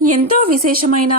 ఎంతో విశేషమైన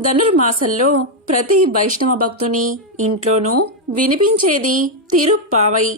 ధనుర్మాసంలో ప్రతి వైష్ణవ భక్తుని ఇంట్లోనూ వినిపించేది తిరుప్పావై.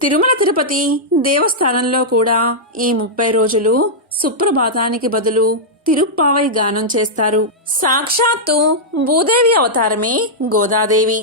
తిరుమల తిరుపతి దేవస్థానంలో కూడా ఈ 30 రోజులు సుప్రభాతానికి బదులు తిరుప్పావై గానం చేస్తారు. సాక్షాత్తు భూదేవి అవతారమే గోదాదేవి.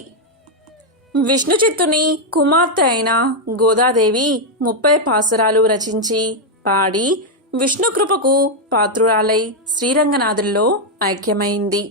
విష్ణు చిత్తుని కుమార్తె అయిన గోదాదేవి 30 పాసురాలు రచించి పాడి విష్ణు కృపకు పాత్రురాలై శ్రీరంగనాథుల్లో ఐక్యమైంది.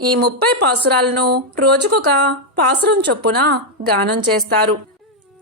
ఈ 30 పాసురాలను రోజుకొక పాసురం చొప్పున గానం చేస్తారు.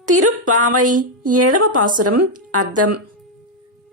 తిరుప్పావై 7వ పాసురం అర్థం.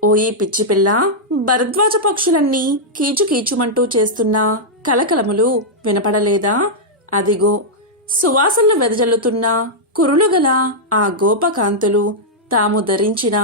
ఓయి పిచ్చిపిల్ల, భరద్వాజ పక్షులన్నీ కీచుకీచుమంటూ చేస్తున్న కలకలములు వినపడలేదా? అదిగో సువాసనలు వెదజల్లుతున్న కురులుగల ఆ గోపకాంతులు తాము ధరించిన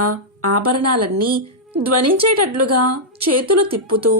ఆభరణాలన్నీ ధ్వనించేటట్లుగా చేతులు తిప్పుతూ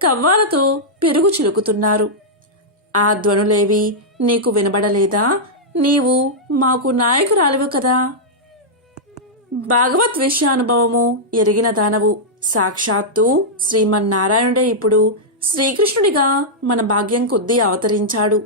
కవ్వాలతో పెరుగు చిలుకుతున్నారు. ఆ ధ్వనులేవి నీకు వినబడలేదా? నీవు మాకు నాయకురాలివు కదా. భాగవత్ విషయానుభవము ఎరిగిన దానవు. సాక్షాత్తు శ్రీమన్నారాయణుడే ఇప్పుడు శ్రీకృష్ణుడిగా మన భాగ్యం కొద్దీ అవతరించాడు.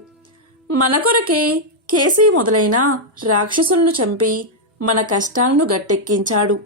మన కొరకే కేసీ మొదలైన రాక్షసులను చంపి మన కష్టాలను గట్టెక్కించాడు.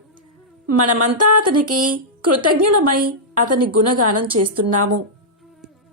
మనమంతా అతనికి కృతజ్ఞులమై అతని గుణగానం చేస్తున్నాము.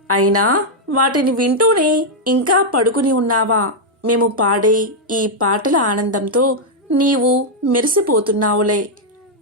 అయినా వాటిని వింటూనే ఇంకా పడుకుని ఉన్నావా? మేము పాడే ఈ పాటల ఆనందంతో నీవు మెరిసిపోతున్నావులే.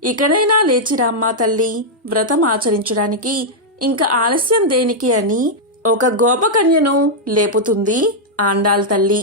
ఇకనైనా లేచిరామ్మా తల్లి, వ్రతం ఆచరించడానికి ఇంకా ఆలస్యం దేనికి అని ఒక గోపకన్యను లేపుతుంది ఆండాల్ తల్లి.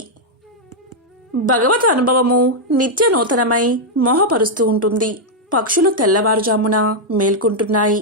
భగవత్ అనుభవము నిత్య నూతనమై మోహపరుస్తూ ఉంటుంది. పక్షులు తెల్లవారుజామున మేల్కుంటున్నాయి.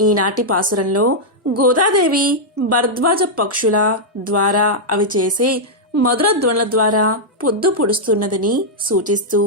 ఈనాటి పాసురంలో గోదాదేవి భరద్వాజ పక్షుల ద్వారా అవి చేసే మధుర ధ్వనుల ద్వారా పొద్దు పొడుస్తున్నదని సూచిస్తూ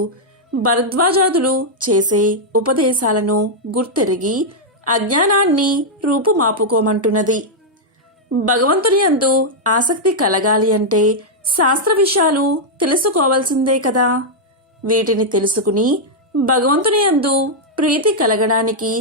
భరద్వాజాదులు చేసే ఉపదేశాలను గుర్తెరిగి అజ్ఞానాన్ని రూపుమాపుకోమంటున్నది. భగవంతుని యందు ఆసక్తి కలగాలి అంటే శాస్త్ర విషయాలు తెలుసుకోవాల్సిందే కదా. వీటిని తెలుసుకుని భగవంతుని యందు ప్రీతి కలగడానికి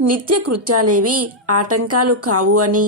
నిత్య కృత్యాలేవి ఆటంకాలు కావు అని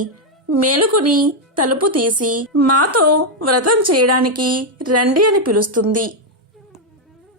మేలుకుని తలుపు తీసి మాతో వ్రతం చేయడానికి రండి అని పిలుస్తుంది.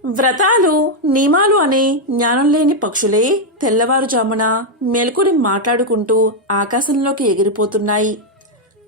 వ్రతాలు నియమాలు అనే జ్ఞానం లేని పక్షులే తెల్లవారుజామున మేల్కొని మాట్లాడుకుంటూ ఆకాశంలోకి ఎగిరిపోతున్నాయి.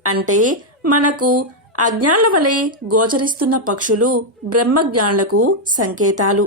అంటే మనకు అజ్ఞానుల వలె గోచరిస్తున్న పక్షులు బ్రహ్మజ్ఞానులకు సంకేతాలు.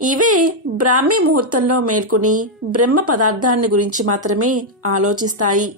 ఇవే బ్రాహ్మీ ముహూర్తంలో మేల్కొని బ్రహ్మ పదార్థాన్ని గురించి మాత్రమే ఆలోచిస్తాయి.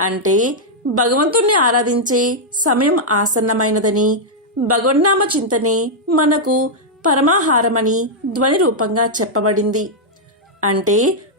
అంటే భగవంతుణ్ణి ఆరాధించే సమయం ఆసన్నమైనదని, భగవన్నామ చింతనే మనకు పరమాహారమని ధ్వని రూపంగా చెప్పబడింది. అంటే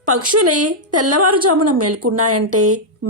పక్షులే తెల్లవారుజామున మేల్కున్నాయంటే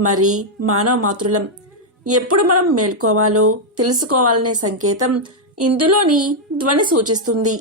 మరి మానవ మాతృలం ఎప్పుడు మనం మేల్కోవాలో తెలుసుకోవాలనే సంకేతం ఇందులోని ధ్వని సూచిస్తుంది.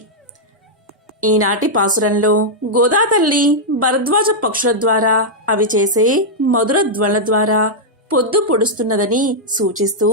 ఈనాటి పాసురంలో గోదాతల్లి భరద్వాజ పక్షుల ద్వారా అవి చేసే మధుర ధ్వనుల ద్వారా పొద్దు పొడుస్తున్నదని సూచిస్తూ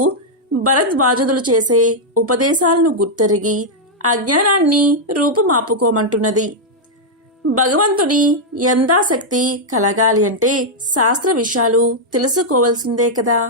భరద్వాజులు చేసే ఉపదేశాలను గుర్తెరిగి అజ్ఞానాన్ని రూపుమాపుకోమంటున్నది. భగవంతుని యందాశక్తి కలగాలి అంటే శాస్త్ర విషయాలు తెలుసుకోవాల్సిందే కదా.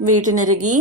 వీటినెరిగి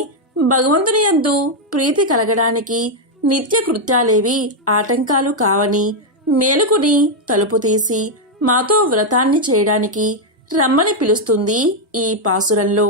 భగవంతుని యందు ప్రీతి కలగడానికి నిత్య కృత్యాలేవి ఆటంకాలు కావని మేలుకుని తలుపు తీసి మాతో వ్రతాన్ని చేయడానికి రమ్మని పిలుస్తుంది ఈ పాసురంలో.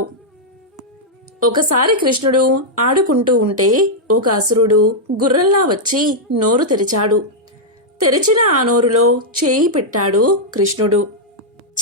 ఒకసారి కృష్ణుడు ఆడుకుంటూ ఉంటే ఒక అసురుడు గుర్రంలా వచ్చి నోరు తెరిచాడు. తెరిచిన ఆ నోరులో చేయి పెట్టాడు కృష్ణుడు.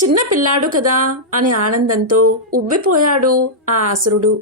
చిన్న పిల్లాడు కదా అనే ఆనందంతో ఉబ్బిపోయాడు ఆ అసురుడు.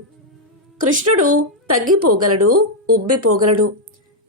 కృష్ణుడు తగ్గిపోగలడు, ఉబ్బిపోగలడు.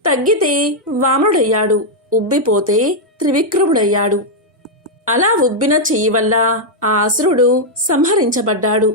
తగ్గితే వామనుడయ్యాడు, ఉబ్బిపోతే త్రివిక్రముడయ్యాడు. అలా ఉబ్బిన చెయ్యి వల్ల ఆ అసురుడు సంహరించబడ్డాడు.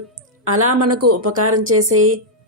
అలా మనకు ఉపకారం చేసే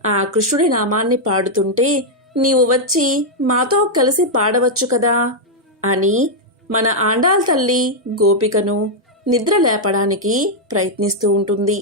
ఆ కృష్ణుడి నామాన్ని పాడుతుంటే నీవు వచ్చి మాతో కలిసి పాడవచ్చు కదా అని మన ఆండాల్ తల్లి గోపికను నిద్ర లేపడానికి ప్రయత్నిస్తూ ఉంటుంది.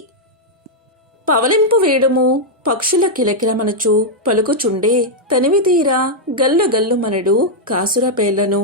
పవలింపు వేయడము పక్షుల కిలకిలమనుచు పలుకుచుండే తనివితీరా గల్లు గల్లు మనడు కాసుర పేర్లను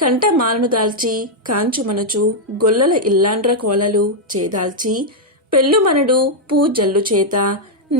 కంఠమాలను దాల్చి కాంచుమనుచు గొల్లల ఇల్లాండ్ర కోలలు చేదాల్చి పెళ్ళుమనడు పూజల్లు చేత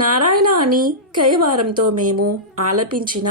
నారాయణ అని కైవారంతో మేము ఆలపించిన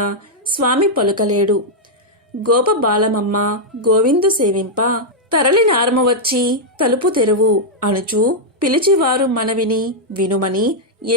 స్వామి పలుకలేడు. గోప బాలమమ్మ గోవిందు సేవింప తరలి నారమ వచ్చి తలుపు తెరువు అనుచు పిలిచివారు మనవిని వినుమని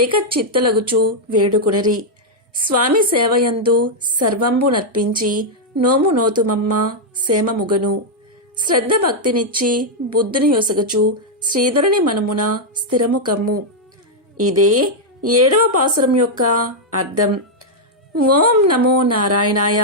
ఏకచిత్తలగుచు వేడుకునిరి. స్వామి సేవయందు సర్వంబు నర్పించి నోము నోతుమమ్మ సేమముగను. శ్రద్ధ భక్తినిచ్చి బుద్ధిని యొసగచు శ్రీధరుని మనమున స్థిరము కమ్ము. ఇదే 7వ పాసురం యొక్క అర్థం. ఓం నమో నారాయణాయ.